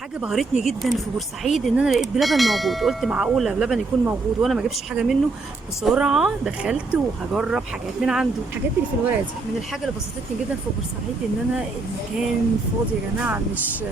حاجه بهرتني جدا في بورسعيد ان انا لقيت بلبن موجود. قلت معقوله بلبن يكون موجود وانا ما اجيبش حاجه منه؟ بسرعه دخلت وهجرب حاجات من عنده. الحاجات اللي في الورقه دي من الحاجه اللي بسطتني جدا في بورسعيد ان انا المكان فاضي يا جماعه، مش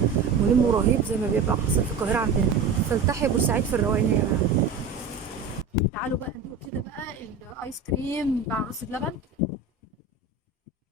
ملم ورهيب زي ما بيبقى حاصل في القاهره عندنا. فلتحيا بورسعيد في الروقان يا جماعه. تعالوا بقى ندوق كده بقى الايس كريم بتاع رز بلبن.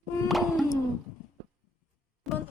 مم.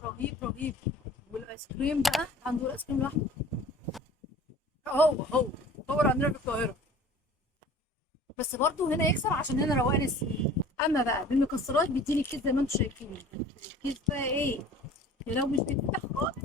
رهيب رهيب. والايس كريم بقى عنده الايس كريم لوحده. هو اللي عندنا في القاهرة، بس برضه هنا يكسب عشان هنا روقان السنين. اما بقى بالمكسرات بيديني الكيس زي ما انتم شايفين. الكيس بقى ايه؟ لو مش بيتفتح خالص.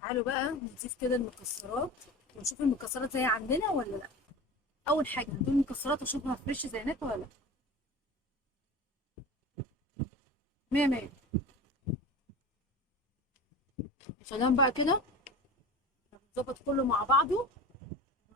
تعالوا بقى نضيف كده المكسرات ونشوف المكسرات زي عندنا ولا لا. اول حاجه هدول المكسرات اشوفها فريش زي هناك ولا لا. مية مية. سلام بقى كده. نظبط كله مع بعضه.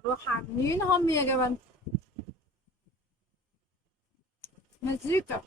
نروح عاملين هم يا جبل. مزيكا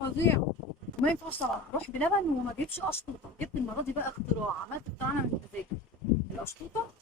فظيع. وما ينفعش طبعا اروح بلبن وما اجيبش اشطوطه. جبت المره دي بقى اختراع، عملت اختراع انا من المزاج. الاشطوطه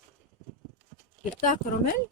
جبتها كراميل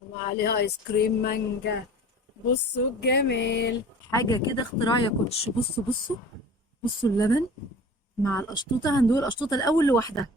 وعليها ايس كريم مانجا. بصوا الجمال، حاجه كده اختراع يا كوتش. بصوا بصوا. بصوا اللبن مع القشطوطه. هندوق القشطوطه الاول لوحدها.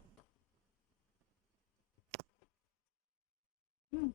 مم.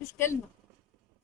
مفيش كلمه.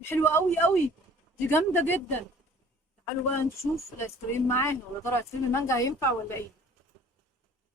دي حلوه قوي قوي. دي جامده جدا. تعالوا بقى نشوف الايس كريم معاها، ويا ترى ايس كريم المانجا هينفع ولا ايه.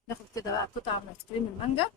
ناخد كده بقى قطعه من ايس كريم المانجا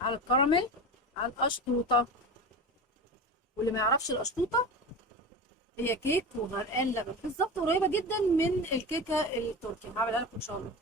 على الكراميل على القشطوطه. واللي ما يعرفش القشطوطه، هي كيك وغرقان لبن بالظبط، قريبه جدا من الكيكه التركي. هعملها لكم ان شاء الله.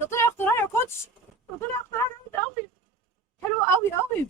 ده طلع اختراع يا كوتش. ده طلع اختراع جامد قوي. حلو قوي قوي.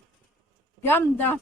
جامده.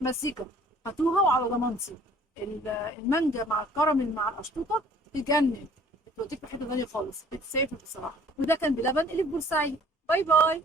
مسيكه. هاتوها وعلى ضمانتي. المانجا مع الكراميل مع القشطوطه تجنن. بتوديك في حته ثانيه خالص، بتسافر بصراحه. وده كان بلبن اللي في بورسعيد. باي باي.